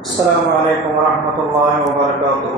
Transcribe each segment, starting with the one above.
السلام عليكم ورحمة الله وبركاته.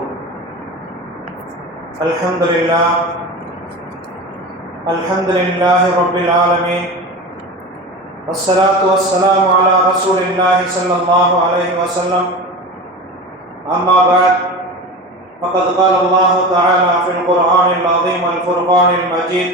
الحمد لله رب العالمين، والصلاة والسلام على رسول الله صلى الله عليه وسلم. أما بعد، فقد قال الله تعالى في القرآن العظيم والفرقان المجيد: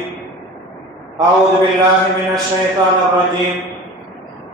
أعوذ بالله من الشيطان الرجيم،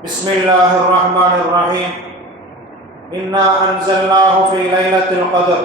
بسم الله الرحمن الرحيم. إنا أنزلناه في ليلة القدر.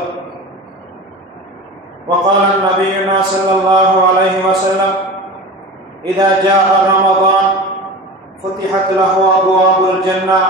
وقال نبينا صلى الله عليه وسلم: إذا جاء رمضان فتحت له أبواب الجنة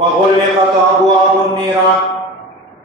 وغلقت أبواب النيران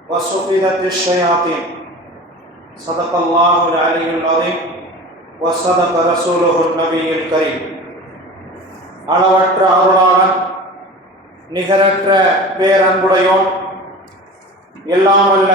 وصفدت الشياطين. صدق الله العلي العظيم وصدق رسوله النبي الكريم. அளவற்ற அருளாளன், நிகரற்ற பேரன்புடையோன், எல்லாம் வல்ல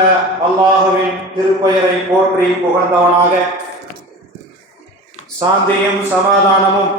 அல்லாஹுவின் திருப்பெயரை போற்றி புகழ்ந்தவனாக, சாந்தியும் சமாதானமும்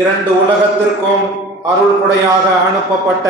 இரண்டு உலகத்திற்கும் அருள்குடையாக அனுப்பப்பட்ட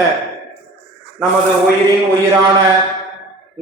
நமது உயிரின் உயிரான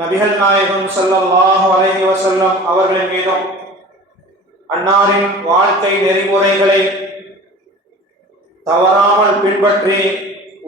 நபிகள் நாயகம் ஸல்லல்லாஹு அலைஹி வஸல்லம் அவர்களின் மீதும், அன்னாரின் வாழ்க்கை நெறிமுறைகளை தவறாமல் பின்பற்றி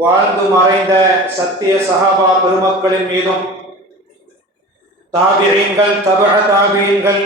வாழ்ந்து மறைந்த சத்திய சஹாபா பெருமக்களின் மீதும், தாபிஈன்கள், தபஅ தாபிஈன்கள்,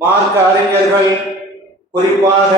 மார்க்க அறிஞர்கள், குறிப்பாக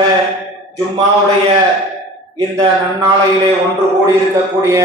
ஜும்மாவுடைய இந்த நன்னாளையிலே ஒன்று கூடியிருக்கக்கூடிய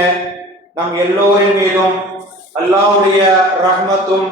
நம் எல்லோரின் மீதும் அல்லாஹுடைய ரஹ்மத்தும்,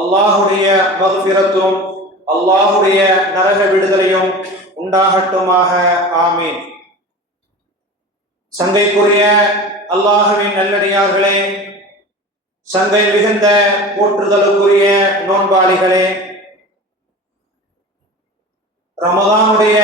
அல்லாஹுடைய மக்ஃபிரத்தும், அல்லாஹுடைய நரக விடுதலையும் உண்டாகட்டுமாக. ஆமீன். சங்கைக்குரிய அல்லாஹுவின் நல்லடியார்களே, சங்கை மிகுந்த போற்றுதலுக்குரிய நோன்பாளிகளே, ரமதானுடைய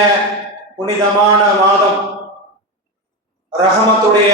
புனிதமான மாதம், ரஹமத்துடைய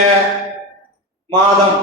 மாதம்,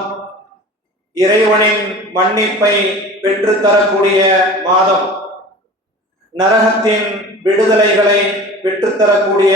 இறைவனின் மன்னிப்பை பெற்றுத்தரக்கூடிய மாதம், நரகத்தின் விடுதலைகளை பெற்றுத்தரக்கூடிய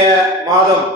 மாதம்,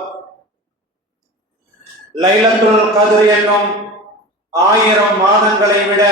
லைலத்துல் கத்ர் என்னும் 1000 மாதங்களை விட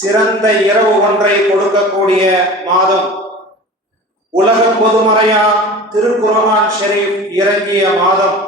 சிறந்த இரவு ஒன்றை கொடுக்கக்கூடிய மாதம், உலக பொதுமறையா திருக்குர்ஆன் ஷரீஃப் இறங்கிய மாதம்,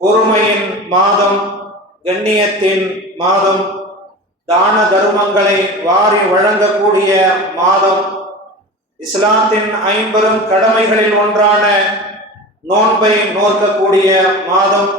பொறுமையின் மாதம், கண்ணியத்தின் மாதம், தான தர்மங்களை வாரி வழங்கக்கூடிய மாதம், இஸ்லாத்தின் 50 கடமைகளில் ஒன்றான நோன்பை நோக்கக்கூடிய மாதம்,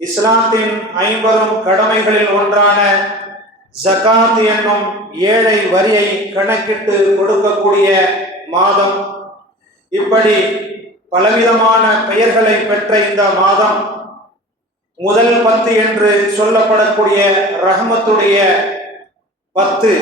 இஸ்லாத்தின் 50 கடமைகளில் ஒன்றான ஜகாத் என்னும் ஏழை வரியை கணக்கிட்டு கொடுக்கக்கூடிய மாதம். இப்படி பலவிதமான பெயர்களை பெற்ற இந்த மாதம் முதல் 10 என்று சொல்லப்படக்கூடிய ரஹ்மத்துடைய 10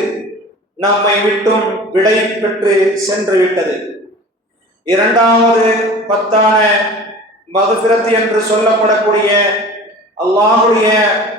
நம்மை விட்டும் விடை பெற்று சென்று விட்டது. இரண்டாவது 10ஆன மக்ஃபிரத் என்று சொல்லப்படக்கூடிய அல்லாஹுடைய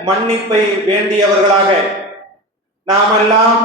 மன்னிப்பை வேண்டியவர்களாக நாமெல்லாம்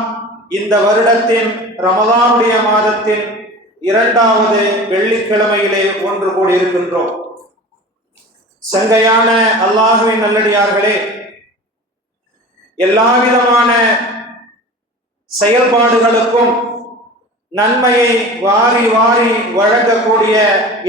இந்த வருடத்தின் ரமதானுடைய மாதத்தின் 2வது வெள்ளிக்கிழமையிலே ஒன்று கூடியிருக்கின்றோம். சங்கையான அல்லாஹுவின் நல்லடியார்களே, எல்லாவிதமான செயல்பாடுகளுக்கும் நன்மையை வாரி வாரி வழங்கக்கூடிய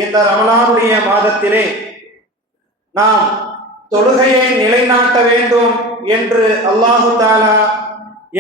இந்த ரமலானுடைய மாதத்திலே நாம் தொழுகையை நிலைநாட்ட வேண்டும் என்று அல்லாஹு தஆலா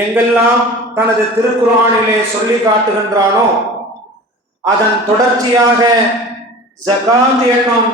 எங்கெல்லாம் தனது திருக்குர்ஆனிலே சொல்லி காட்டுகின்றானோ, அதன் தொடர்ச்சியாக ஜகாத் என்னும்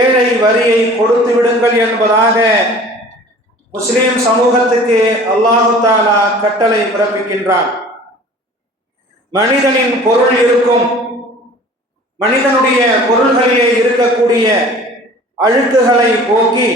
ஏழை வரியை கொடுத்து விடுங்கள் என்பதாக முஸ்லிம் சமூகத்துக்கு அல்லாஹு தஆலா கட்டளை பிறப்பிக்கின்றான். மனிதனின் பொருள் இருக்கும், மனிதனுடைய பொருள்களிலே இருக்கக்கூடிய அழுக்குகளை போக்கி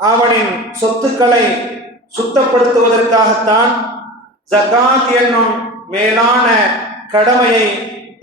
அவனின் சொத்துக்களை சுத்தப்படுத்துவதற்காகத்தான் ஜகாத் என்னும் மேலான கடமையை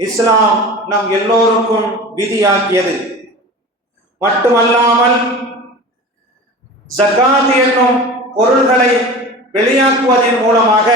இஸ்லாம் நம் எல்லோருக்கும் விதியாக்கியது. மட்டுமல்லாமல் ஜகாத் என்னும் பொருள்களை வெளியாக்குவதன் மூலமாக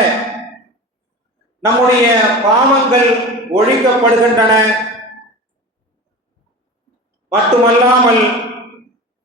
நம்முடைய பாவங்கள் ஒழிக்கப்படுகின்றன. மட்டுமல்லாமல்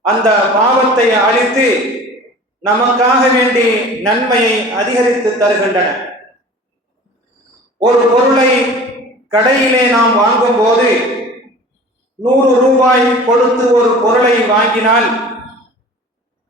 அந்த பாவத்தை அழித்து நமக்காக வேண்டி நன்மையை அதிகரித்து தருகின்றன. ஒரு பொருளை கடையிலே நாம் வாங்கும் போது 100 ரூபாய் கொடுத்து ஒரு பொருளை வாங்கினால்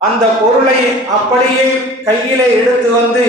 அந்த பொருளை அப்படியே கையிலே எடுத்து வந்து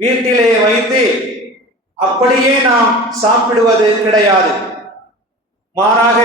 வீட்டிலே வைத்து அப்படியே நாம் சாப்பிடுவது கிடையாது. மாறாக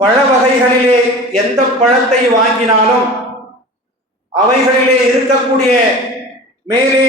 பழ வகைகளிலே எந்த பழத்தை வாங்கினாலும் அவைகளிலே இருக்கக்கூடிய மேலே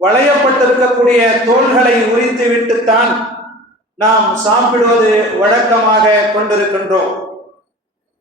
வளையப்பட்டிருக்கக்கூடிய தோள்களை உரித்து விட்டுத்தான் நாம் சாப்பிடுவது வழக்கமாக கொண்டிருக்கின்றோம்.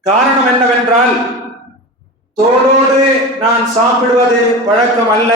காரணம் என்னவென்றால், தோளோடு நான் சாப்பிடுவது பழக்கம் அல்ல.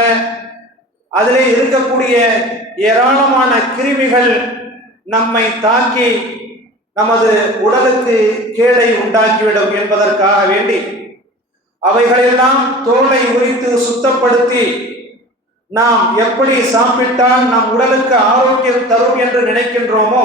அதிலே இருக்கக்கூடிய ஏராளமான கிருமிகள் நம்மை தாக்கி நமது உடலுக்கு கேடை உண்டாக்கிவிடும் என்பதற்காக வேண்டி அவைகளெல்லாம் தோலை உரித்து சுத்தப்படுத்தி நாம் எப்படி சாப்பிட்டால் நம் உடலுக்கு ஆரோக்கியம் தரும் என்று நினைக்கின்றோமோ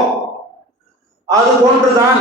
அதுபோன்றுதான்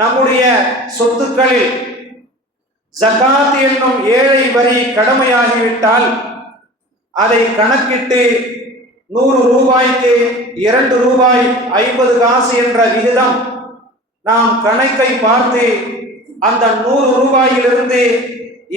நம்முடைய சொத்துக்களில் ஜகாத் என்னும் ஏழை வரி கடமையாகிவிட்டால் அதை கணக்கிட்டு 100 ரூபாய்க்கு 2 ரூபாய் 50 காசு என்ற விகிதம் நாம் கணக்கை பார்த்து அந்த 100 ரூபாயிலிருந்து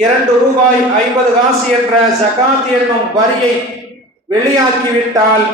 2 ரூபாய் 50 காசு என்ற ஜகாத் என்னும் வரியை வெளியாக்கிவிட்டால்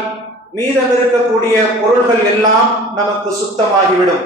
மீதம் இருக்கக்கூடிய பொருள்கள் எல்லாம் நமக்கு சுத்தமாகிவிடும்.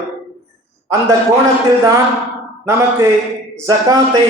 அந்த கோணத்தில் தான் நமக்கு ஜகாத்தை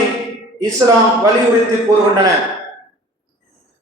இஸ்லாம் வலியுறுத்தி கூறுகின்றன.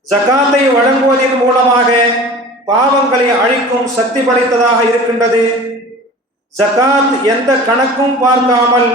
ஜகாத்தை வழங்குவதன் மூலமாக பாவங்களை அழிக்கும் சக்தி படைத்ததாக இருக்கின்றது. ஜகாத் எந்த கணக்கும் பார்க்காமல்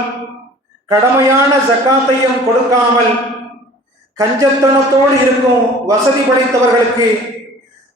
கடமையான ஜகாத்தையும் கொடுக்காமல் கஞ்சத்தனத்தோடு இருக்கும் வசதி படைத்தவர்களுக்கு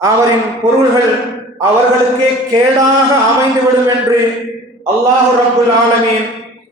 அவரின் பொருள்கள் அவர்களுக்கே கேடாக அமைந்துவிடும் என்று அல்லாஹ் ரப்புல் ஆலமீன்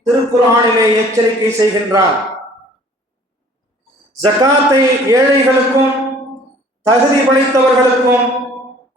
திருக்குர்ஆனிலே எச்சரிக்கை செய்கின்றார். ஜகாத்தை ஏழைகளுக்கும் தகுதி படைத்தவர்களுக்கும்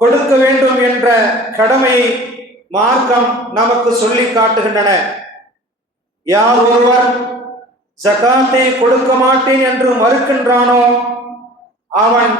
கொடுக்க வேண்டும் என்ற கடமையை மார்க்கம் நமக்கு சொல்லி காட்டுகின்றன. யார் ஒருவர் ஜகாத்தை கொடுக்க மாட்டேன் என்று மறுக்கின்றானோ அவன்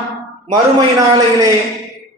மறுமை நாளையிலே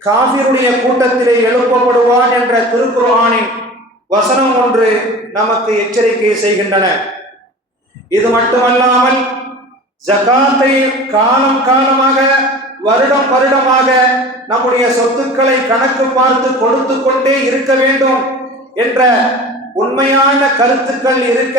காஃபிருடைய கூட்டத்திலே எழுப்பப்படுவான் என்ற திருக்குர்ஆனின் வசனம் ஒன்று நமக்கு எச்சரிக்கை செய்கின்றன. இது மட்டுமல்லாமல் ஜகாத்தை காலம் காலமாக வருடம் வருடமாக நம்முடைய சொத்துக்களை கணக்கு பார்த்து கொடுத்து கொண்டே இருக்க வேண்டும் என்ற உண்மையான கருத்துக்கள் இருக்க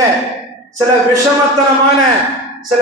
சில விஷமத்தனமான சில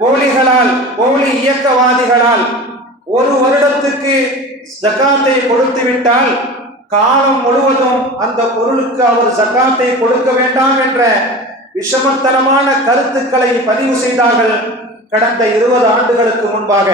போலி இயக்கவாதிகளால் ஒரு வருடத்துக்கு ஜகாத்தை கொடுத்து விட்டால் காலம் முழுவதும் அந்த பொருளுக்கு அவர் ஜகாத்தை கொடுக்க வேண்டாம் என்ற விஷமத்தனமான கருத்துக்களை பதிவு செய்தார்கள் கடந்த 20 ஆண்டுகளுக்கு முன்பாக.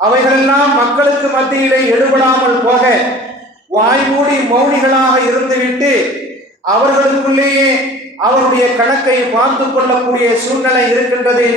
அவைகளெல்லாம் மக்களுக்கு மத்தியிலே எடுபடாமல் போக வாய்மூடி மௌனிகளாக இருந்துவிட்டு அவர்களுக்குள்ளேயே அவருடைய கணக்கை பார்த்து கொள்ளக்கூடிய சூழ்நிலை இருக்கின்றது.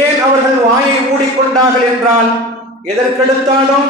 ஏன் அவர்கள் வாயை மூடிக்கொண்டார்கள் என்றால், எதற்கெடுத்தாலும்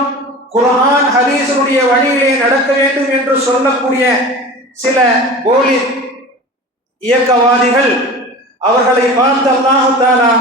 குர்ஆன் ஹதீஸுடைய வழியிலே நடக்க வேண்டும் என்று சொல்லக்கூடிய சில போலி இயக்கவாதிகள் அவர்களை பார்த்து அல்லாஹ் தஆலா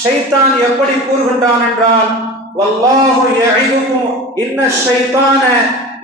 ஷைத்தான் எப்படி கூறுகின்றான் என்றால், வல்லாஹு யஇதுகும் இன்னஷ்-ஷைத்தான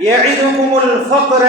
யஇதுகுமுல் ஃபக்ர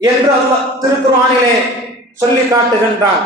என்று அல்லாஹ் திருக்குர்ஆனிலே சொல்லி காட்டுகின்றான்.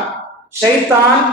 ஷைத்தான்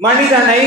மனிதனை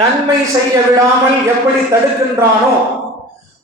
நன்மை செய்ய விடாமல் எப்படி தடுக்கின்றானோ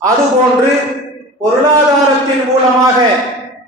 அதுபோன்று பொருளாதாரத்தின் மூலமாக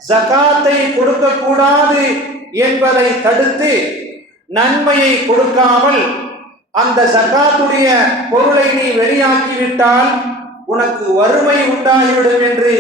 ஜகாத்தை கொடுக்க கூடாது என்பதை தடுத்து நன்மையை கொடுக்காமல் அந்த ஜகாத்துடைய பொருளை நீ வெளியாக்கிவிட்டால் உனக்கு வறுமை உண்டாகிவிடும் என்று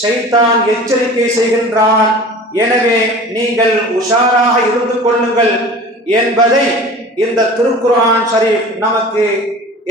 ஷைத்தான் எச்சரிக்கை செய்கின்றான். எனவே நீங்கள் உஷாராக இருந்து கொள்ளுங்கள் என்பதை இந்த திருக்குர்ஆன் ஷரீஃப் நமக்கு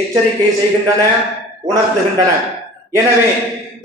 எச்சரிக்கை செய்கின்றன, உணர்த்துகின்றன. எனவே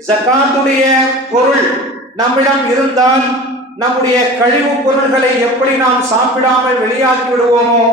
ஜகாத்துடைய பொருள் நம்மிடம் இருந்தால் நம்முடைய கழிவு பொருள்களை எப்படி நாம் சாப்பிடாமல் வெளியாக்கி விடுவோமோ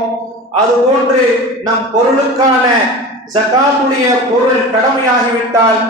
அதுபோன்று நம் பொருளுக்கான ஜகாத்துடைய பொருள் கடமையாகிவிட்டால்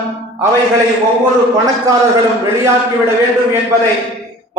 அவைகளை ஒவ்வொரு பணக்காரர்களும் வெளியாக்கிவிட வேண்டும் என்பதை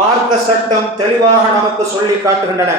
மார்க்க சட்டம் தெளிவாக நமக்கு சொல்லி காட்டுகின்றன.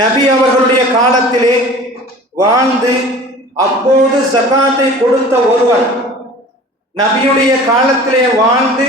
நபி அவர்களுடைய காலத்திலே வாழ்ந்து அப்போது ஜகாத்தை கொடுத்த ஒருவர், நபியுடைய காலத்திலே வாழ்ந்து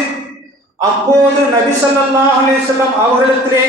அப்போது நபி ஸல்லல்லாஹு அலைஹி வஸல்லம் அவர்களிடத்திலே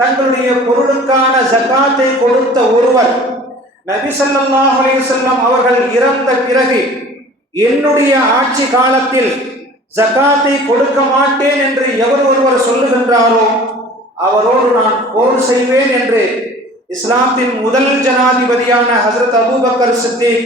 தங்களுடைய பொருளுக்கான ஜகாத்தை கொடுத்த ஒருவர், நபி ஸல்லல்லாஹு அலைஹி வஸல்லம் அவர்கள் இறந்த பிறகு என்னுடைய ஆட்சி காலத்தில் ஜகாத்தை கொடுக்க மாட்டேன் என்று எவர் ஒருவர் சொல்லுகின்றாரோ அவரோடு நான் போர் செய்வேன் என்று இஸ்லாத்தின் முதல் ஜனாதிபதியான ஹஜ்ரத் அபூபக்கர் சித்திக்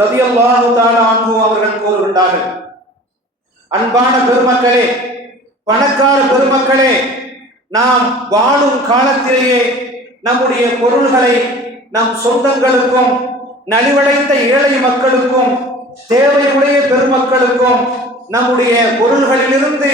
ரலியல்லாஹு தஆலா அன்ஹு அவர்கள் கூறுகின்றார்கள். அன்பான பெருமக்களே, பணக்கார பெருமக்களே, நாம் வாழும் காலத்திலேயே நம்முடைய பொருள்களை நம் சொந்தங்களுக்கும் நலிவடைந்த ஏழை மக்களுக்கும் தேவையுடைய பெருமக்களுக்கும் நம்முடைய பொருள்களிலிருந்து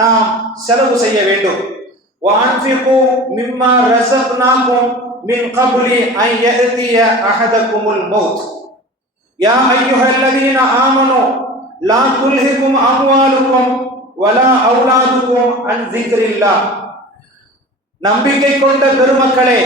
நாம் செலவு செய்ய வேண்டும். وَأَنْفِقُوا مِمَّا رَزَقْنَاكُمْ مِنْ قَبْلِ أَنْ يَأْتِيَ أَحَدَكُمُ الْمَوْتُ يَا أَيُّهَا الَّذِينَ آمَنُوا لَا تُلْهِكُمْ أَمْوَالُكُمْ وَلَا أَوْلَادُكُمْ عَنْ ذِكْرِ اللَّهِ. நம்பிக்கை கொண்ட பெருமக்களே,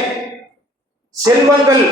செல்வங்கள்,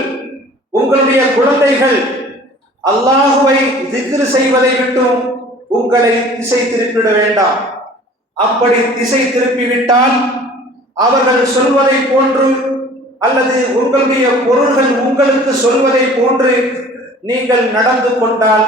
உங்களுடைய குழந்தைகள் அல்லாஹுவை திக்ர் செய்வதை விட்டும் உங்களை திசை திருப்பிவிட வேண்டாம். அப்படி திசை திருப்பிவிட்டால் அவர்கள் சொல்வதை போன்று அல்லது உங்களுடைய பொருள்கள் உங்களுக்கு சொல்வதை போன்று நீங்கள் நடந்து கொண்டால்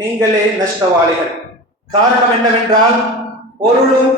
நீங்களே நஷ்டவாளிகள். காரணம் என்னவென்றால், பொருளும்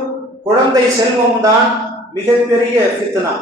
குழந்தை செல்வமும் தான் மிகப்பெரிய ஃபித்னா,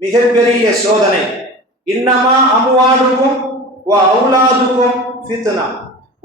மிகப்பெரிய சோதனை. இன்னமா அம்வாலுக்கும் வ அவுலாதுக்கும் ஃபித்னா.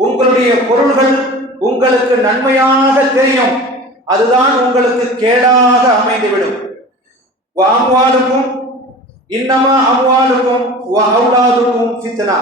உங்களுடைய பொருள்கள் உங்களுக்கு நன்மையாக தெரியும், அதுதான் உங்களுக்கு கேடாக அமைந்துவிடும். அம்வாலுக்கும் இன்னமா அம்வாலுக்கும் வ அவுலாதுக்கும் ஃபித்னா.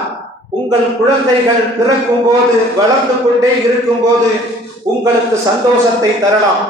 உங்கள் குழந்தைகள் பிறக்கும் போது வளர்ந்து கொண்டே இருக்கும் போது உங்களுக்கு சந்தோஷத்தை தரலாம்,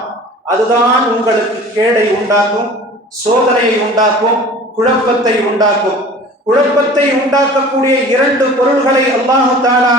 அதுதான் உங்களுக்கு கேடை உண்டாக்கும், சோதனையை உண்டாக்கும், குழப்பத்தை உண்டாக்கும். குழப்பத்தை உண்டாக்கக்கூடிய இரண்டு பொருள்களை அல்லாஹ் தஆலா,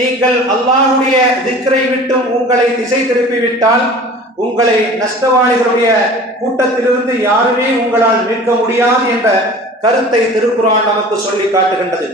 நீங்கள் அல்லாஹ்வுடைய திக்ரை விட்டும் உங்களை திசை திருப்பிவிட்டால் உங்களை நஷ்டவாளிகளுடைய கூட்டத்திலிருந்து யாருமே உங்களால் மீட்க முடியாது என்ற கருத்தை திருக்குர்ஆன் நமக்கு சொல்லி காட்டுகின்றது.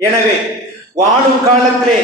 எனவே வாழும் காலத்திலே,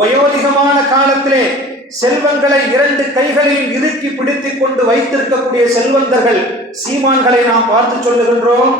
வயோதிகமான காலத்திலே செல்வங்களை இரண்டு கைகளையும் இறுக்கி பிடித்துக் கொண்டு வைத்திருக்கக்கூடிய செல்வந்தர்கள், சீமான்களை நாம் பார்த்து சொல்லுகின்றோம்.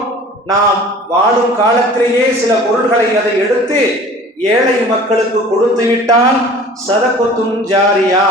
நாம் வாழும் காலத்திலேயே சில பொருள்களை அதை எடுத்து ஏழை மக்களுக்கு கொடுத்து விட்டால் சதகத்துன் ஜாரியா,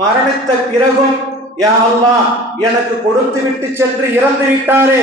மரணித்த பிறகும் யா அல்லாஹ் எனக்கு கொடுத்து விட்டு சென்று இறந்து விட்டாரே,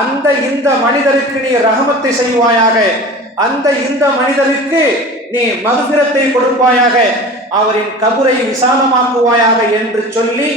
அந்த இந்த மனிதருக்கு நீ ரஹமத்தை செய்வாயாக, அந்த இந்த மனிதருக்கு நீ மக்ஃபிரத்தை கொடுப்பாயாக, அவரின் கபரை விசாலமாக்குவாயாக என்று சொல்லி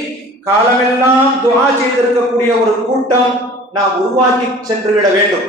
காலமெல்லாம் துஆ செய்திருக்கக்கூடிய ஒரு கூட்டம் நாம் உருவாக்கி சென்றுவிட வேண்டும்.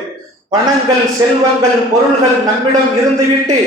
பணங்கள், செல்வங்கள், பொருள்கள் நம்மிடம் இருந்துவிட்டு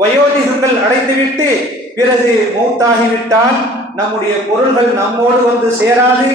வயோதிகங்கள் அடைந்துவிட்டு பிறகு மௌத்தாகிவிட்டால் நம்முடைய பொருள்கள் நம்மோடு வந்து சேராது.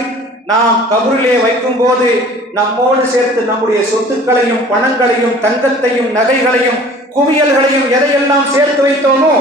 நாம் கபரிலே வைக்கும் போது நம்மோடு சேர்த்து நம்முடைய சொத்துக்களையும் பணங்களையும் தங்கத்தையும் நகைகளையும் குவியல்களையும் எதையெல்லாம் சேர்த்து வைத்தோமோ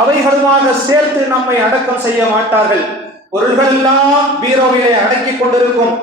அவைகளுமாக சேர்த்து நம்மை அடக்கம் செய்ய மாட்டார்கள். பொருள்கள் எல்லாம் பீரோவிலே அடக்கி கொண்டிருக்கும்,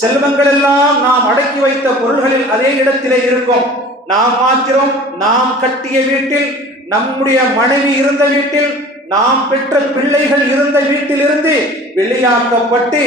செல்வங்கள் எல்லாம் நாம் அடக்கி வைத்த பொருள்களில் அதே இடத்திலே இருக்கும். நாம் மாத்திரம் நாம் கட்டிய வீட்டில், நம்முடைய மனைவி இருந்த வீட்டில், நாம் பெற்ற பிள்ளைகள் இருந்த வீட்டிலிருந்து வெளியாக்கப்பட்டு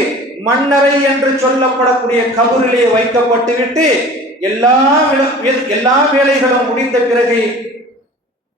மண்ணறை என்று சொல்லப்படக்கூடிய கபரிலே வைக்கப்பட்டு விட்டு எல்லா வேலைகளும் முடிந்த பிறகு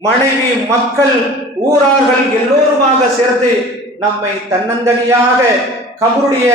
மனைவி, மக்கள், ஊரார்கள் எல்லோருமாக சேர்ந்து நம்மை தன்னந்தனியாக கபருடைய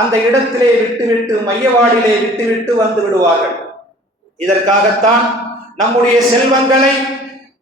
அந்த இடத்திலே விட்டுவிட்டு, மையவாடிலே விட்டுவிட்டு வந்து விடுவார்கள். இதற்காகத்தான் நம்முடைய செல்வங்களை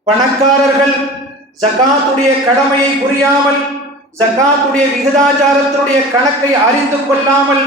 பணக்காரர்கள் ஜகாத்துடைய கடமையை புரியாமல், ஜகாத்துடைய விகிதாச்சாரத்தினுடைய கணக்கை அறிந்து கொள்ளாமல்,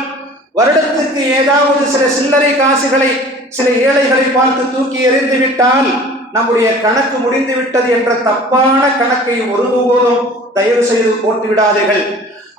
வருடத்துக்கு ஏதாவது சில சில்லறை காசுகளை சில ஏழைகளை பார்த்து தூக்கி எறிந்து விட்டால் நம்முடைய கணக்கு முடிந்து விட்டது என்ற தப்பான கணக்கை ஒருபோதும் தயவு செய்து போட்டு விடாதீர்கள்.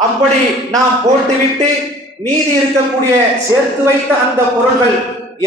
அப்படி நாம் போட்டுவிட்டு மீதி இருக்கக்கூடிய சேர்த்து வைத்த அந்த பொருள்கள்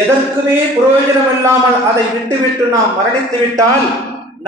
எதற்குமே பிரயோஜனம் இல்லாமல் அதை விட்டுவிட்டு நாம் மரணித்து விட்டால்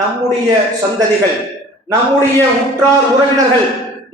நம்முடைய சந்ததிகள், நம்முடைய உற்றார் உறவினர்கள்,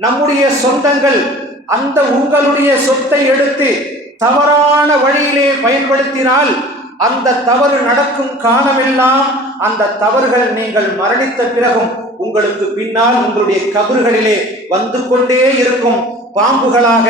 நம்முடைய சொந்தங்கள் அந்த உங்களுடைய சொத்தை எடுத்து தவறான வழியிலே பயன்படுத்தினால் அந்த தவறு நடக்கும் காலமெல்லாம் அந்த தவறுகள் நீங்கள் மரணித்த பிறகும் உங்களுக்கு பின்னால் உங்களுடைய கபறுகளிலே வந்து கொண்டே இருக்கும், பாம்புகளாக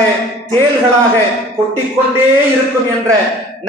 தேள்களாக கொட்டிக்கொண்டே இருக்கும் என்ற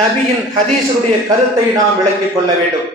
நபியின் ஹதீஸுடைய கருத்தை நாம் விளங்கிக் கொள்ள வேண்டும்.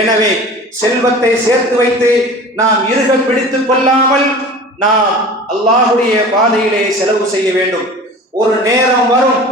எனவே செல்வத்தை சேர்த்து வைத்து நாம் இறுக பிடித்துக் கொள்ளாமல் நாம் அல்லாஹுடைய பாதையிலே செலவு செய்ய வேண்டும். ஒரு நேரம் வரும்,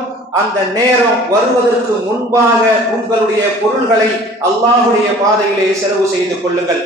அந்த நேரம் வருவதற்கு முன்பாக உங்களுடைய பொருள்களை அல்லாஹுடைய பாதையிலே செலவு செய்து கொள்ளுங்கள்.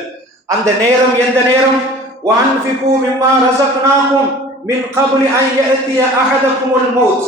அந்த நேரம் எந்த நேரம்? வஅன்ஃபிகு மிம்மா ரஸக்னாகும் மின் கப்லி அன் யஅதிய அஹதகுமுல் மௌத்.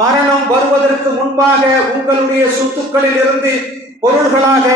மரணம் வருவதற்கு முன்பாக உங்களுடைய சொத்துக்களில் இருந்து பொருள்களாக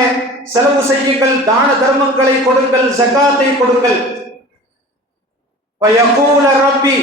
செலவு செய்யுங்கள், தான தர்மங்களை கொடுங்கள், ஜகாத்தை கொடுங்கள். ஃபயகூல ரப்பி,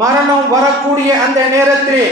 மரணம் வரக்கூடிய அந்த நேரத்திலே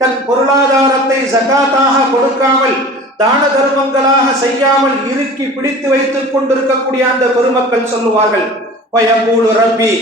தன் பொருளாதாரத்தை ஜகாத்தாக கொடுக்காமல் தான தர்மங்களாக செய்யாமல் இறுக்கி பிடித்து வைத்துக் கொண்டிருக்கக்கூடிய அந்த பெருமக்கள் சொல்லுவார்கள், ஃபயகூலு ரப்பி,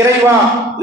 இறைவா,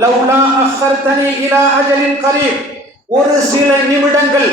லவ்லா அஹ்ஹர்தனி இலா அஜலின் கரீப், ஒரு சில நிமிடங்கள்,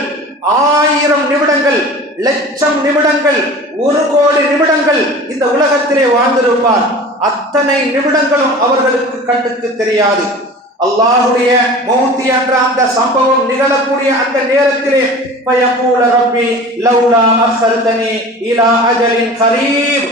1000 நிமிடங்கள், லட்சம் நிமிடங்கள், 1 கோடி நிமிடங்கள் இந்த உலகத்திலே வாழ்ந்திருப்பார். அத்தனை நிமிடங்களும் அவர்களுக்கு கண்ணுக்கு தெரியாது. அல்லாஹுடைய மௌத்தி என்ற அந்த சம்பவம் நிகழக்கூடிய அந்த நேரத்திலே ஃபயகூல ரப்பி லவ்லா அஹ்ஹர்தனி இலா அஜலின் கரீப்,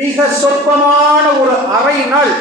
மிக சொற்பமான ஒரு அரை நாள்,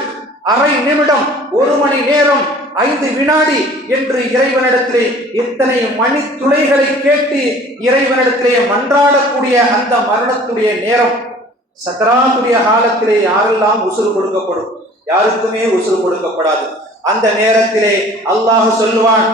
அரை நிமிடம், 1 மணி நேரம், 5 வினாடி என்று இறைவனிடத்திலே இத்தனை மணித்துளைகளை கேட்டு இறைவனிடத்திலே மன்றாடக்கூடிய அந்த மரணத்துடைய நேரம், சக்கராத்துடைய காலத்திலே யாரெல்லாம் உசுறு கொடுக்கப்படும்? யாருக்குமே உசுறு கொடுக்கப்படாது. அந்த நேரத்திலே அல்லாஹ் சொல்லுவான்,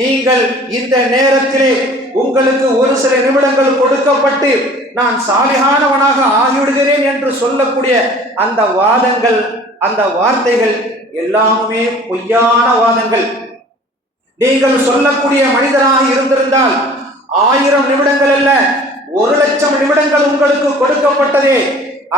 நீங்கள் இந்த நேரத்திலே உங்களுக்கு ஒரு சில நிமிடங்கள் கொடுக்கப்பட்டு நான் சாலிஹானவனாக ஆகிவிடுகிறேன் என்று சொல்லக்கூடிய அந்த வாதங்கள், அந்த வார்த்தைகள் எல்லாமே பொய்யான வாதங்கள். நீங்கள் சொல்லக்கூடிய மனிதராக இருந்திருந்தால் 1000 நிமிடங்கள் அல்ல, 1,00,000 நிமிடங்கள் உங்களுக்கு கொடுக்கப்பட்டதே,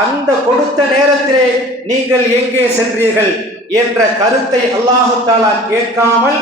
அந்த கொடுத்த நேரத்திலே நீங்கள் எங்கே சென்றீர்கள் என்ற கருத்தை அல்லாஹு தஆலா கேட்காமல்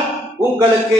உங்களுக்கு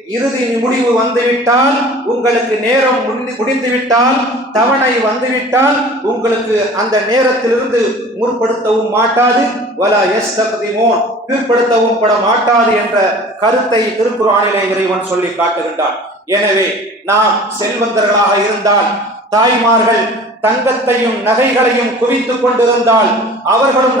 இறுதி முடிவு வந்துவிட்டால், உங்களுக்கு நேரம் முடிந்துவிட்டால், தவணை வந்துவிட்டால் உங்களுக்கு அந்த நேரத்திலிருந்து முற்படுத்தவும் மாட்டாது, வலா யஸ்தக்திமூன், பிற்படுத்தவும் பட மாட்டாது என்ற கருத்தை திருக்குர்ஆனிலே இறைவன் சொல்லி காட்டுகின்றான். எனவே நாம் செல்வந்தர்களாக இருந்தால், தாய்மார்கள் தங்கத்தையும் நகைகளையும் குவித்துக் கொண்டிருந்தால் அவர்களும்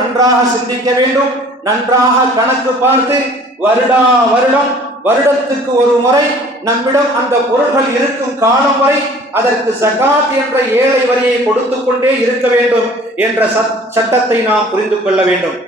நன்றாக சிந்திக்க வேண்டும். நன்றாக கணக்கு பார்த்து வருடம் வருடத்துக்கு ஒரு முறை நம்மிடம் அந்த பொருள்கள் இருக்கும் காலம் வரை அதற்கு ஜகாத் என்ற ஏழை வரியை கொடுத்து கொண்டே இருக்க வேண்டும் என்ற சட்டத்தை நாம் புரிந்து கொள்ள வேண்டும்.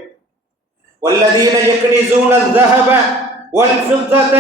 வல்லதீன யக்னிஸூன الذهب والفضة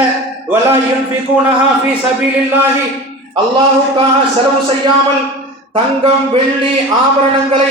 ولا ينفقونها في سبيل الله, அல்லாஹ்வுக்காக செலவு செய்யாமல் தங்கம் வெள்ளி ஆபரணங்களை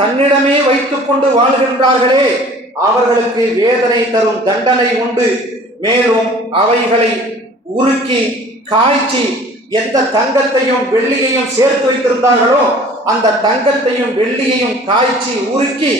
தன்னிடமே வைத்துக் கொண்டு வாழ்கின்றார்களே, அவர்களுக்கு வேதனை தரும் தண்டனை உண்டு. மேலும் அவைகளை உருக்கி காய்ச்சி எந்த தங்கத்தையும் வெள்ளியையும் சேர்த்து வைத்திருந்தார்களோ அந்த தங்கத்தையும் வெள்ளியையும் காய்ச்சி உருக்கி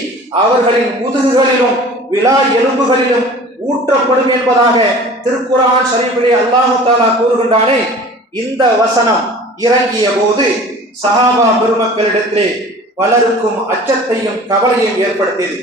அவர்களின் முதுகுகளிலும் விலா எலும்புகளிலும் ஊற்றப்படும் என்பதாக திருக்குர்ஆன் ஷரீஃபிலே அல்லாஹ் தஆலா கூறுகின்றானே. இந்த வசனம் இறங்கிய போது சஹாபா பெருமக்களிடத்திலே பலருக்கும் அச்சத்தையும் கவலையும் ஏற்படுத்தியது.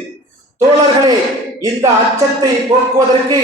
தோழர்களே, இந்த அச்சத்தை போக்குவதற்கு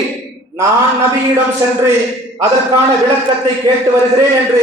நான் நபியிடம் சென்று அதற்கான விளக்கத்தை கேட்டு வருகிறேன் என்று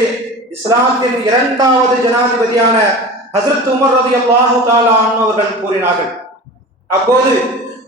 இஸ்லாத்தின் 2வது ஜனாதிபதியான ஹஜ்ரத் உமர் ரலியல்லாஹு தஆலா அன்ஹு அவர்கள் கூறினார்கள். அப்போது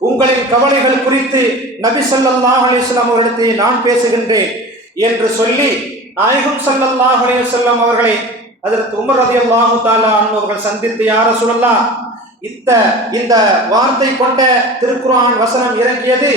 உங்களின் கவலைகள் குறித்து நபி ஸல்லல்லாஹு அலைஹி வஸல்லம் அவர்களிடத்தில் நான் பேசுகின்றேன் என்று சொல்லி நாயகம் ஸல்லல்லாஹு அலைஹி வஸல்லம் அவர்களை ஹஜ்ரத் உமர் ரலியல்லாஹு தஆலா அன்ஹு அவர்கள் சந்தித்து, யா ரசூலல்லாஹ், இந்த வார்த்தை கொண்ட திருக்குர்ஆன் வசனம் இறங்கியது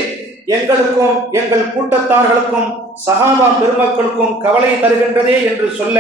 எங்களுக்கும் எங்கள் கூட்டத்தார்களுக்கும் சஹாபா பெருமக்களுக்கும் கவலை தருகின்றதே என்று சொல்ல,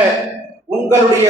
உங்களுடைய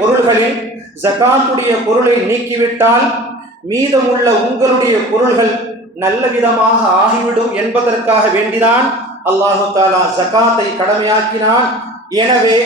பொருள்களில் ஜகாத்துடைய பொருளை நீக்கிவிட்டால் மீதமுள்ள உங்களுடைய பொருள்கள் நல்ல விதமாக ஆகிவிடும் என்பதற்காக வேண்டிதான் அல்லாஹு தஆலா ஜகாத்தை கடமையாக்கினான். எனவே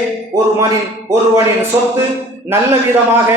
ஒருவனின் சொத்து நல்ல விதமாக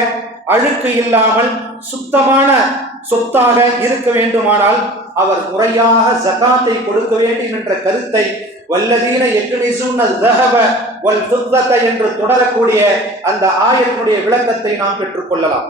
அழுக்கு இல்லாமல் சுத்தமான சொத்தாக இருக்க வேண்டுமானால் அவர் முறையாக ஜகாத்தை கொடுக்க வேண்டும் என்ற கருத்தை வல்லதீன யக்னிஸூன ذஹப வல் ஃபித்தத என்று தொடரக்கூடிய அந்த ஆயத்தினுடைய விளக்கத்தை நாம் பெற்றுக்கொள்ளலாம்.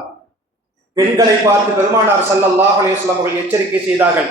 பெண்களை பார்த்து பெருமானார் ஸல்லல்லாஹு அலைஹி வஸல்லம் அவர்கள் எச்சரிக்கை செய்தார்கள்.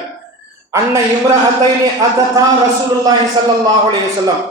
அன்ன இம்ரஹத்தைனி அததா ரசூலுல்லாஹி ஸல்லல்லாஹு அலைஹி வஸல்லம்,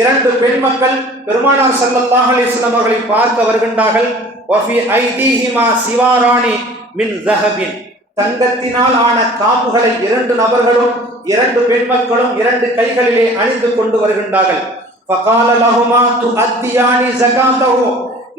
இரண்டு பெண் மக்கள் பெருமானார் ஸல்லல்லாஹு அலைஹி வஸல்லம் அவர்களை பார்க்க வருகின்றார்கள். வஃபி ஐதீஹிமா சிவாரானி மின் ذஹபின், தங்கத்தினால் ஆன காப்புகளை இரண்டு நபர்களும் இரண்டு பெண் மக்களும் இரண்டு கைகளிலே அணிந்து கொண்டு வருகின்றார்கள். ஃபகால லஹுமா துஅத்தியானி ஸகாத்தஹு,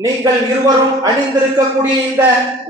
நீங்கள் இருவரும் அணிந்திருக்கக்கூடிய இந்த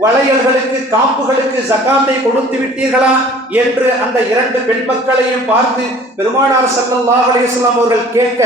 வளையல்களுக்கு காப்புகளுக்கு ஜகாத்தை கொடுத்து விட்டீர்களா என்று அந்த இரண்டு பெண் மக்களையும் பார்த்து பெருமானார் ஸல்லல்லாஹு அலைஹி வஸல்லம் அவர்கள் கேட்க,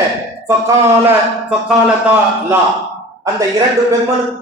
ஃபகாலதா லா, அந்த இரண்டு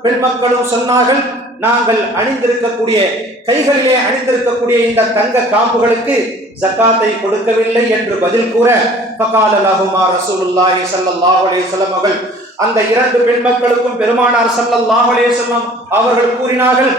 பெண் மக்களும் சொன்னார்கள், நாங்கள் அணிந்திருக்கக்கூடிய கைகளிலே அணிந்திருக்கக்கூடிய இந்த தங்க காப்புகளுக்கு ஜகாத்தை கொடுக்கவில்லை என்று பதில் கூற, ஃபகால லஹுமா ரசூலுல்லாஹி ஸல்லல்லாஹு அலைஹி வஸல்லம் அவர்கள் அந்த இரண்டு பெண் மக்களுக்கும் பெருமானார் ஸல்லல்லாஹு அலைஹி வஸல்லம் அவர்கள் கூறினார்கள்,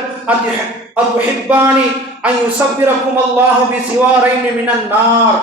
அத்ஹிப்பானி அன் யுஸவ்விரக்கும் அல்லாஹு பிசிவாரைனி மினன் நார்,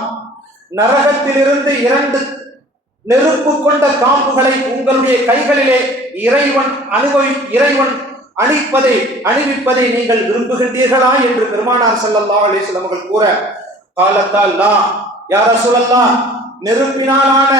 நரகத்திலிருந்து இரண்டு நெருப்பு கொண்ட காம்புகளை உங்களுடைய கைகளிலே இறைவன் அணிவிப்பதை நீங்கள் விரும்புகின்றீர்களா என்று பெருமானார் ஸல்லல்லாஹு அலைஹி வஸல்லம் அவர்கள் கூற, காலத்தால் லா யா ரசூலல்லாஹ், நெருப்பினாலான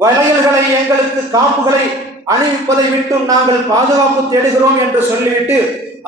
வளையல்களை எங்களுக்கு காப்புகளை அணிவிப்பதை விட்டு நாங்கள் பாதுகாப்பு தேடுகிறோம் என்று சொல்லிவிட்டு,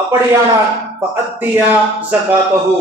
அப்படியானால் ஃபஅத்தியா ஸகாத்தஹு,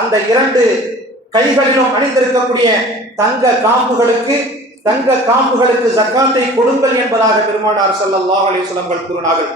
அந்த இரண்டு கைகளிலும் அணிந்திருக்கக்கூடிய தங்க காம்புகளுக்கு ஜகாத்தை கொடுங்கள் என்பதாக பெருமானார் ஸல்லல்லாஹு அலைஹி வஸல்லம் அவர்கள் கூறினார்கள்.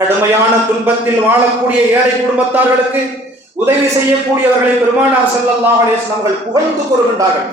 கடுமையான துன்பத்தில் வாழக்கூடிய ஏழை குடும்பத்தார்களுக்கு உதவி செய்யக்கூடியவர்களை பெருமானார் ஸல்லல்லாஹு அலைஹி வஸல்லம் அவர்கள் புகழ்ந்து கூறுகின்றார்கள்.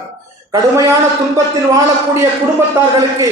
கடுமையான துன்பத்தில் வாழக்கூடிய குடும்பத்தார்களுக்கு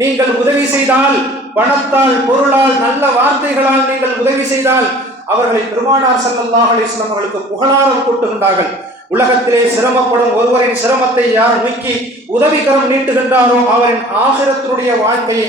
நீங்கள் உதவி செய்தால், பணத்தால் பொருளால் நல்ல வார்த்தைகளால் நீங்கள் உதவி செய்தால் அவர்களை பெருமானார் ஸல்லல்லாஹு அலைஹி வஸல்லம் அவர்களுக்கு புகழாரம் கூட்டுகின்றார்கள். உலகத்திலே சிரமப்படும் ஒருவரின் சிரமத்தை யார் நீக்கி உதவிகரம் நீட்டுகின்றாரோ அவரின் ஆகிரத்தினுடைய வாழ்க்கையை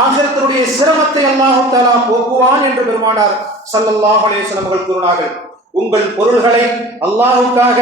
ஆகிரத்தினுடைய சிரமத்தை அல்லாஹு தஆலா போக்குவான் என்று பெருமானார் ஸல்லல்லாஹு அலைஹி வஸல்லம் அவர்கள் கூறினார்கள். உங்கள் பொருள்களை அல்லாஹ்வுக்காக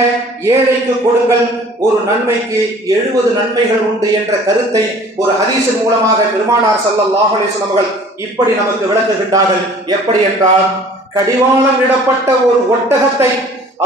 ஏழைக்கு கொடுங்கள், ஒரு நன்மைக்கு 70 நன்மைகள் உண்டு என்ற கருத்தை ஒரு ஹதீஸின் மூலமாக பெருமானார் ஸல்லல்லாஹு அலைஹி வஸல்லம் அவர்கள் இப்படி நமக்கு விளக்குகின்றார்கள். எப்படி என்றால், கடிவாளம் இடப்பட்ட ஒரு ஒட்டகத்தை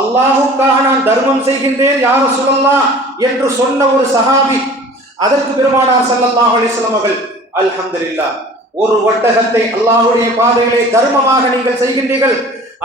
அல்லாஹ்வுக்காக நான் தர்மம் செய்கின்றேன் யா ரசூலல்லாஹ் என்று சொன்ன ஒரு சஹாபி, அதற்கு பெருமானார் ஸல்லல்லாஹு அலைஹி வஸல்லம் அவர்கள், அல்ஹம்துலில்லாஹ், ஒரு ஒட்டகத்தை அல்லாஹ்வுடைய பாதையிலே தர்மமாக நீங்கள் செய்கின்றீர்கள்,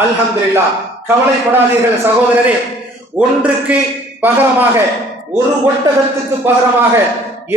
அல்ஹம்துலில்லாஹ், கவலைப்படாதீர்கள் சகோதரரே, ஒன்றுக்கு பகரமாக, ஒரு ஒட்டகத்துக்கு பகரமாக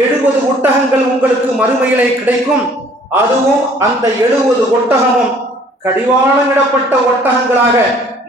70 ஒட்டகங்கள் உங்களுக்கு மறுமையிலே கிடைக்கும். அதுவும் அந்த 70 ஒட்டகமும் கடிவாளமிடப்பட்ட ஒட்டகங்களாக,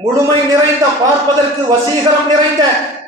முழுமை நிறைந்த, பார்ப்பதற்கு வசீகரம் நிறைந்த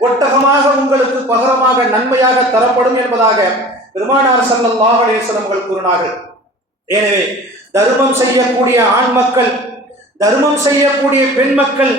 ஒட்டகமாக உங்களுக்கு பகரமாக நன்மையாக தரப்படும் என்பதாக பெருமானார் ஸல்லல்லாஹு அலைஹி வஸல்லம் அவர்கள் கூறினார்கள். எனவே தர்மம் செய்யக்கூடிய ஆண் மக்கள், தர்மம் செய்யக்கூடிய பெண் மக்கள்,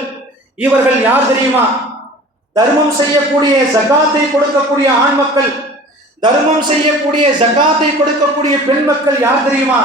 இவர்கள் யார் தெரியுமா? தர்மம் செய்யக்கூடிய ஜகாத்தை கொடுக்கக்கூடிய ஆண் மக்கள், தர்மம் செய்யக்கூடிய ஜகாத்தை கொடுக்கக்கூடிய பெண் மக்கள் யார் தெரியுமா?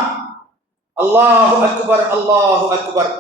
அல்லாஹு அக்பர், அல்லாஹு அக்பர்.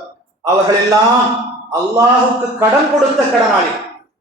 அவர்கள் எல்லாம் அல்லாஹுக்கு கடன் கொடுத்த கடனாளி,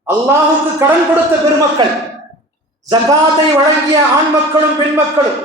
அல்லாஹுக்கு கடன் கொடுத்த பெருமக்கள். ஜகாத்தை வழங்கிய ஆண் மக்களும் பெண் மக்களும்,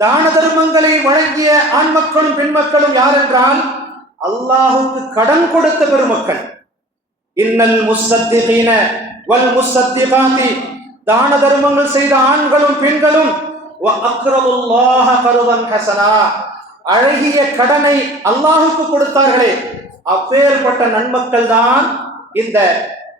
தான தர்மங்களை வழங்கிய ஆண் மக்களும் பெண் மக்களும் யார் என்றால் அல்லாஹுக்கு கடன் கொடுத்த பெருமக்கள். இன்னல் முஸ்ஸத்திகீன வல் முஸ்ஸத்திகாத்தி, தான தர்மங்கள் செய்த ஆண்களும் பெண்களும், வ அக்ரதுல்லாஹ கர்தன் ஹஸனா, அழகிய கடனை அல்லாஹுக்கு கொடுத்தார்களே, அப்பேற்பட்ட நன்மக்கள் தான் இந்த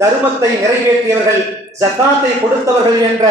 தர்மத்தை நிறைவேற்றியவர்கள், ஜகாத்தை கொடுத்தவர்கள் என்ற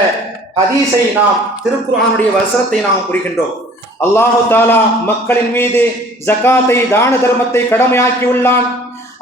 ஹதீஸை நாம், திருக்குர்ஆனுடைய வசனத்தை நாம் புரிகின்றோம். அல்லாஹு தஆலா மக்களின் மீது ஜகாத்தை, தான தர்மத்தை கடமையாக்கி உள்ளான்.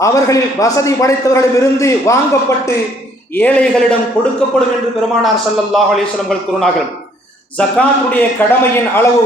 அவர்களில் வசதி படைத்தவர்களிடமிருந்து வாங்கப்பட்டு ஏழைகளிடம் கொடுக்கப்படும் என்று பெருமானார் ஸல்லல்லாஹு அலைஹி வஸல்லம் அவர்கள் கூறினார்கள். ஜகாத்துடைய கடமையின் அளவு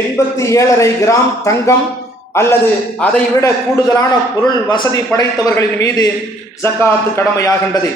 87.5 கிராம் தங்கம் அல்லது அதைவிட கூடுதலான பொருள் வசதி படைத்தவர்களின் மீது ஜகாத்து கடமையாகின்றது.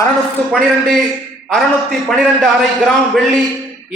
612.5 கிராம் வெள்ளி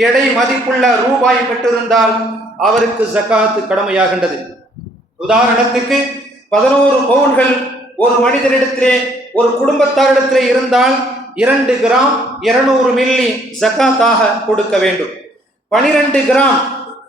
எடை மதிப்புள்ள ரூபாய் பெற்றிருந்தால் அவருக்கு ஜகாத்து கடமையாகின்றது. உதாரணத்துக்கு 11 பவுன்கள் ஒரு மனிதரிடத்திலே, ஒரு குடும்பத்தாரிடத்திலே இருந்தால் 2 கிராம் 200 மில்லி ஜகாத்தாக கொடுக்க வேண்டும். 12 கிராம்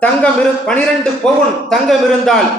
தங்கம் 12 பவுன் தங்கம் இருந்தால்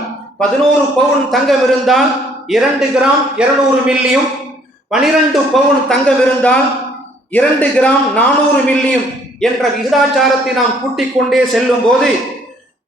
11 பவுன் தங்கம் இருந்தால் 2 கிராம் 200 மில்லியும், 12 பவுன் தங்கம் இருந்தால் 2 கிராம் 400 மில்லியும் என்ற விகிதாச்சாரத்தை நாம் கூட்டிக் கொண்டே செல்லும் போது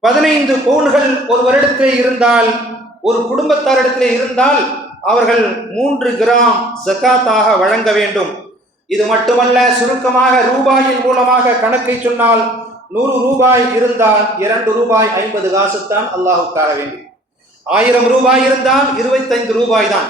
15 பவுன்கள் ஒரு வருடத்திலே இருந்தால், ஒரு குடும்பத்தாரிடத்திலே இருந்தால் அவர்கள் 3 கிராம் ஜகாத்தாக வழங்க வேண்டும். இது மட்டுமல்ல, சுருக்கமாக ரூபாயின் மூலமாக கணக்கை சொன்னால் 100 ரூபாய் இருந்தால் 2 ரூபாய் 50 காசுத்தான் அல்லாஹ்வுக்காக வேண்டி. 1000 ரூபாய் இருந்தால் 25 ரூபாய் தான்.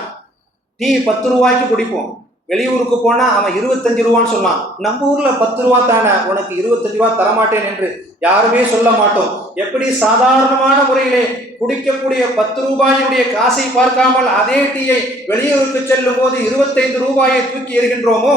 டீ 10 ரூபாய்க்கு குடிப்போம். வெளியூருக்கு போனா அவன் 25 ரூபான்னு சொன்னான். நம்ம ஊர்ல 10 ரூபா தானே, உனக்கு 25 ரூபா தரமாட்டேன் என்று யாருமே சொல்ல மாட்டோம். எப்படி சாதாரணமான முறையிலே குடிக்கக்கூடிய 10 ரூபாயுடைய காசை பார்க்காமல் அதே டீயை வெளியூருக்கு செல்லும் போது 25 ரூபாயை தூக்கி எறிகின்றோமோ,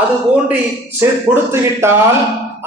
அது போன்று கொடுத்து விட்டால்,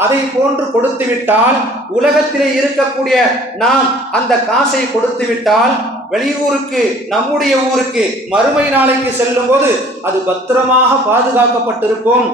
அதை போன்று கொடுத்து விட்டால், உலகத்திலே இருக்கக்கூடிய நாம் அந்த காசை கொடுத்து விட்டால் வெளியூருக்கு, நம்முடைய ஊருக்கு மறுமை நாளைக்கு செல்லும் போது அது பத்திரமாக பாதுகாக்கப்பட்டிருக்கும்.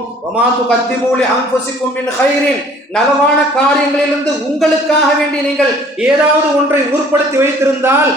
நலவான காரியங்களிலிருந்து உங்களுக்காக வேண்டி நீங்கள் ஏதாவது ஒன்றை உட்படுத்தி வைத்திருந்தால்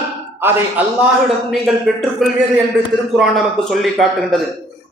அதை அல்லாஹ்விடம் நீங்கள் பெற்றுக்கொள்வீர்கள் என்று திருக்குர்ஆன் நமக்கு சொல்லி காட்டுகின்றது.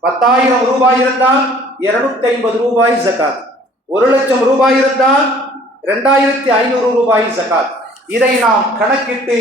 10,000 ரூபாய் இருந்தால் 250 ரூபாய் ஜகாத், 1,00,000 ரூபாய் இருந்தால் 2,500 ரூபாய் ஜகாத். இதை நாம் கணக்கிட்டு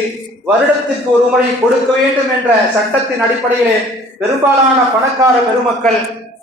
வருடத்துக்கு ஒரு முறை கொடுக்க வேண்டும் என்ற சட்டத்தின் அடிப்படையிலே பெரும்பாலான பணக்கார பெருமக்கள்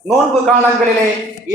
நோன்பு காலங்களிலே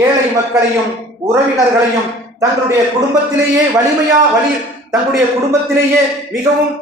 ஏழை மக்களையும் உறவினர்களையும் தங்களுடைய குடும்பத்திலேயே தங்களுடைய குடும்பத்திலேயே மிகவும்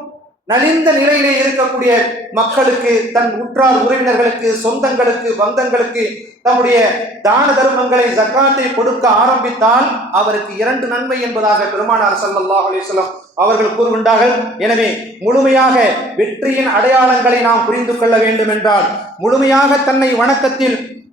நலிந்த நிலையிலே இருக்கக்கூடிய மக்களுக்கு, தன் உற்றார் உறவினர்களுக்கு, சொந்தங்களுக்கு, பந்தங்களுக்கு தம்முடைய தான தர்மங்களை ஜக்காத்தை கொடுக்க ஆரம்பித்தால் அவருக்கு 2 நன்மை என்பதாக பெருமானார் ஸல்லல்லாஹு அலைஹி வஸல்லம் அவர்கள் கூறுகின்றார்கள். எனவே முழுமையாக வெற்றியின் அடையாளங்களை நாம் புரிந்து கொள்ள வேண்டும் என்றால், முழுமையாக தன்னை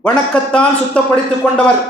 வணக்கத்தால் சுத்தப்படுத்திக் கொண்டவர்,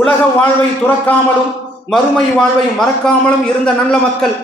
உலக வாழ்வை துறக்காமலும் மறுமை வாழ்வை மறக்காமலும் இருந்த நல்ல மக்கள்,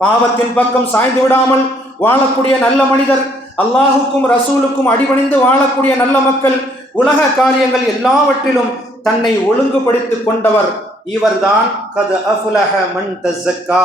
பாவத்தின் பக்கம் சாய்ந்து விடாமல் வாழக்கூடிய நல்ல மனிதர், அல்லாஹுக்கும் ரசூலுக்கும் அடிபணிந்து வாழக்கூடிய நல்ல மக்கள், உலக காரியங்கள் எல்லாவற்றிலும் தன்னை ஒழுங்குபடுத்திக் கொண்டவர், இவர்தான் கத் அஃப்லஹ மன் தஸக்கா.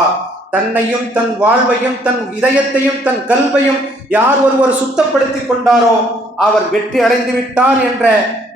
தன்னையும் தன் வாழ்வையும் தன் இதயத்தையும் தன் கல்வையும் யார் ஒருவர் சுத்தப்படுத்திக் கொண்டாரோ அவர் வெற்றி அடைந்து விட்டார் என்ற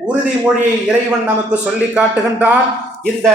உறுதிமொழியை இறைவன் நமக்கு சொல்லி காட்டுகின்றான். இந்த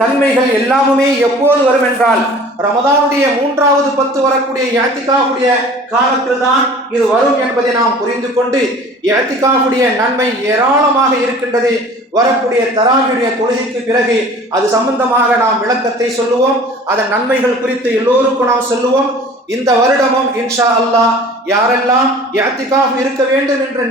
தன்மைகள் எல்லாமுமே எப்போது வரும் என்றால், ரமதானுடைய 3வது 10 வரக்கூடிய இஅ்திகாஃபுடைய காலத்தில் தான் இது வரும் என்பதை நாம் புரிந்து கொண்டு, இஅ்திகாஃபுடைய நன்மை ஏராளமாக இருக்கின்றது. வரக்கூடிய தராவியுடைய தொழுகைக்கு பிறகு அது சம்பந்தமாக நாம் விளக்கத்தை சொல்லுவோம். அதன் நன்மைகள் குறித்து எல்லோருக்கும் நாம் சொல்லுவோம். இந்த வருடமும் இன்ஷா அல்லாஹ் யாரெல்லாம் இஅ்திகாஃப் இருக்க வேண்டும் என்ற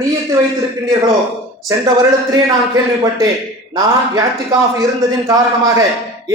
நியத்து வைத்திருக்கின்றீர்களோ, சென்ற வருடத்திலே நான் கேள்விப்பட்டேன், நான் இஅ்திகாஃப் இருந்ததின் காரணமாக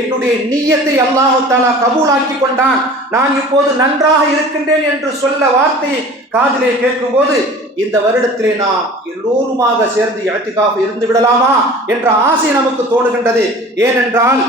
என்னுடைய நியத்தை அல்லாஹ் தஆலா கபூலாக்கி கொண்டான், நான் இப்போது நன்றாக இருக்கின்றேன் என்று சொல்ல வார்த்தையை காதிலே கேட்கும் போது, இந்த வருடத்திலே நாம் எல்லோருமாக சேர்ந்து இஅ்திகாஃப் இருந்து விடலாமா என்ற ஆசை நமக்கு தோணுகின்றது. ஏனென்றால்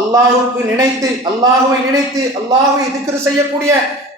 அல்லாஹ்வை நினைத்து அல்லாஹ்வை திக்ர் செய்யக்கூடிய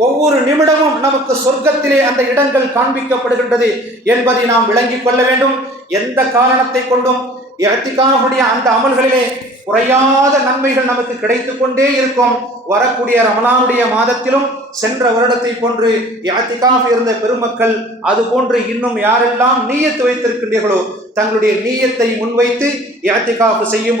ஒவ்வொரு நிமிடமும் நமக்கு சொர்க்கத்திலே அந்த இடங்கள் காண்பிக்கப்படுகின்றது என்பதை நாம் விளங்கிக் கொள்ள வேண்டும். எந்த காரணத்தை கொண்டும் இஅ்திகாஃபுடைய அந்த அமல்களிலே குறையாத நன்மைகள் நமக்கு கிடைத்து கொண்டே இருக்கும். வரக்கூடிய ரமலானுடைய மாதத்திலும் சென்ற வருடத்தை போன்று இஅ்திகாஃப் இருந்த பெருமக்கள், அது போன்று இன்னும் யாரெல்லாம் நியத்து வைத்திருக்கின்றீர்களோ தங்களுடைய நியத்தை முன்வைத்து இஅ்திகாஃப் செய்யும்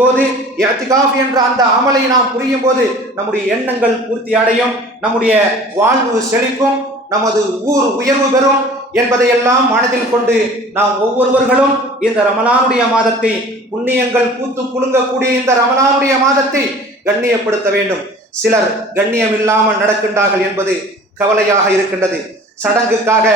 போது, இஅ்திகாஃப் என்ற அந்த அமலை நாம் புரியும் போது நம்முடைய எண்ணங்கள் பூர்த்தி அடையும், நம்முடைய வாழ்வு செழிக்கும், நமது ஊர் உயர்வு பெறும் என்பதையெல்லாம் மனதில் கொண்டு நாம் ஒவ்வொருவர்களும் இந்த ரமலானுடைய மாதத்தை, புண்ணியங்கள் பூத்து குலுங்கக்கூடிய இந்த ரமலானுடைய மாதத்தை கண்ணியப்படுத்த வேண்டும். சிலர் கண்ணியம் இல்லாமல் நடக்கின்றார்கள் என்பது கவலையாக இருக்கின்றது. சடங்குக்காக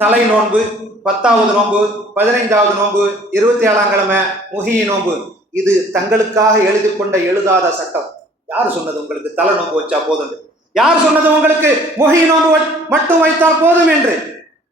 தலை நோன்பு, 10வது நோன்பு, 15வது நோன்பு, 27ஆம் கிழமை முஹிய நோன்பு, இது தங்களுக்காக எழுதி கொண்ட எழுதாத சட்டம். யார் சொன்னது உங்களுக்கு தலை நோன்பு வச்சா போதும்? யார் சொன்னது உங்களுக்கு முஹிய நோன்பு மட்டும் வைத்தால் போதும் என்று?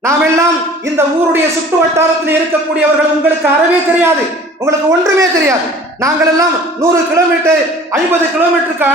நாம் எல்லாம் இந்த ஊருடைய சுற்று வட்டாரத்தில் இருக்கக்கூடியவர்கள், உங்களுக்கு அறவே தெரியாது, உங்களுக்கு ஒன்றுமே தெரியாது. நாங்கள் எல்லாம் 100 கிலோமீட்டர் 50 கிலோமீட்டருக்கு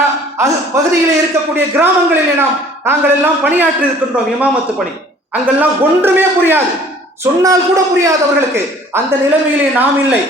பகுதியிலே இருக்கக்கூடிய கிராமங்களிலே நாங்கள் எல்லாம் பணியாற்றி இருக்கின்றோம், இமாமத்து பணி. அங்கெல்லாம் ஒன்றுமே புரியாது, சொன்னால் கூட புரியாது அவர்களுக்கு. அந்த நிலைமையிலே நாம் இல்லை.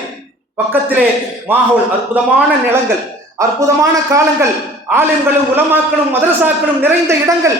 பக்கத்திலே மாஹோல், அற்புதமான நிலங்கள், அற்புதமான காலங்கள், ஆலிம்களும் உலமாக்களும் மதரசாக்களும் நிறைந்த இடங்கள்.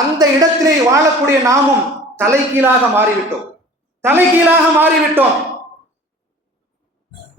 அந்த இடத்திலே வாழக்கூடிய நாமும் தலைகீழாக மாறிவிட்டோம்.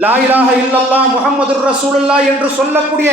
லா இலாஹ இல்லல்லாஹ் முஹம்மதுர் ரசூலுல்லாஹ் என்று சொல்லக்கூடிய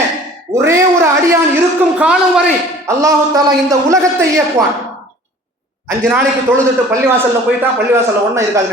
ஒரே ஒரு அடியான் இருக்கும் காலம் வரை அல்லாஹு தஆலா இந்த உலகத்தை இயக்குவான். 5 நாளைக்கு தொழுதுட்டு பள்ளிவாசல்ல போயிட்டா பள்ளிவாசல்ல ஒன்னும் இருக்காதுன்னு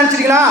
நினைச்சிட்டீங்களா?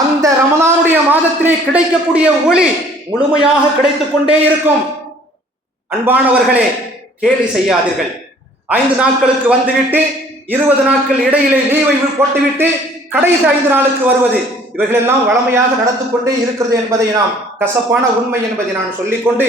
அந்த ரமலானுடைய மாதத்திலே கிடைக்கக்கூடிய ஒளி முழுமையாக கிடைத்துக் கொண்டே இருக்கும். அன்பானவர்களே, கேலி செய்யாதீர்கள். 5 நாட்களுக்கு வந்துவிட்டு 20 நாட்கள் இடையிலே லீவை போட்டுவிட்டு கடைசி 5 நாளுக்கு வருவது, இவைகளெல்லாம் வளமையாக நடந்து கொண்டே இருக்கிறது என்பதை நாம், கசப்பான உண்மை என்பதை நான் சொல்லிக்கொண்டு,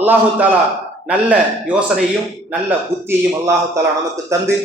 அல்லாஹு தாலா நல்ல யோசனையும் நல்ல புத்தியையும் அல்லாஹு தாலா நமக்கு தந்து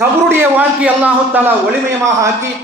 கபருடைய வாழ்க்கை அல்லாஹு தாலா ஒளிமயமாக ஆக்கி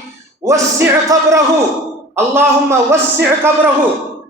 அல்லாஹும்ம வஸ்ஸி கபரஹு,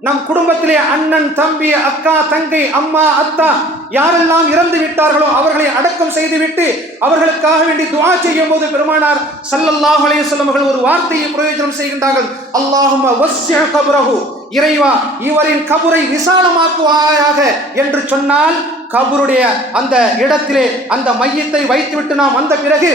நம் குடும்பத்திலே அண்ணன், தம்பி, அக்கா, தங்கை, அம்மா, அத்தா யாரெல்லாம் இறந்து விட்டார்களோ அவர்களை அடக்கம் செய்துவிட்டு அவர்களுக்காக வேண்டி துஆ செய்யும் போது பெருமானார் ஸல்லல்லாஹு அலைஹி வஸல்லம் அவர்கள் ஒரு வார்த்தையை பிரயோஜனம் செய்கின்றார்கள். அல்லாஹும்ம வஸ்ஸி கபரஹு, இறைவா இவரின் கபரை விசாலமாக்குவாயாக என்று சொன்னால், கபருடைய அந்த இடத்திலே அந்த மையத்தை வைத்துவிட்டு நாம் வந்த பிறகு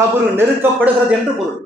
கபரு நெருக்கப்படுகிறது என்று பொருள்.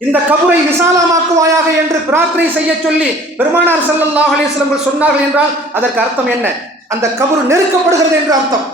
இந்த கபரை விசாலமாக்குவாயாக என்று பிரார்த்தனை செய்ய சொல்லி பெருமானார் ஸல்லல்லாஹு அலைஹி வஸல்லம் சொன்னார்கள் என்றால் அதற்கு அர்த்தம் என்ன? அந்த கபரு நெருக்கப்படுகிறது என்று அர்த்தம்.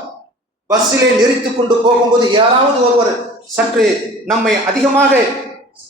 பஸ்ஸிலே நெரித்துக் கொண்டு போகும்போது யாராவது ஒருவர் சற்று நம்மை அதிகமாக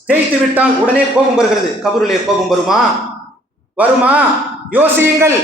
தேய்த்து விட்டால் உடனே கோபம் வருகிறது. கபரிலே கோபம் வருமா? யோசியுங்கள்.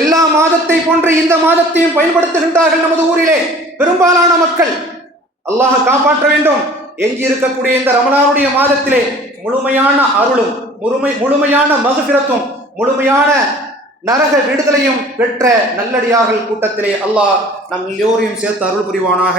எல்லா மாதத்தை போன்று இந்த மாதத்தையும் பயன்படுத்துகின்றார்கள் நமது ஊரிலே பெரும்பாலான மக்கள். அல்லாஹ் காப்பாற்ற வேண்டும். எஞ்சி இருக்கக்கூடிய இந்த ரமலானுடைய மாதத்திலே முழுமையான அருளும் முழுமையான மக்ஃபிரத்தும் முழுமையான நரக விடுதலையும் பெற்ற நல்லடியார்கள் கூட்டத்திலே அல்லாஹ் நம் எல்லோரையும் சேர்த்து அருள் புரிவானாக.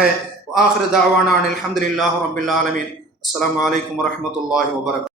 ஆகிரு தாவானா அல்ஹம்துலில்லாஹி ரப்பில் ஆலமீன். அஸ்ஸலாமு அலைக்கும் வரஹ்மத்துல்லாஹி வபரகாத்துஹு.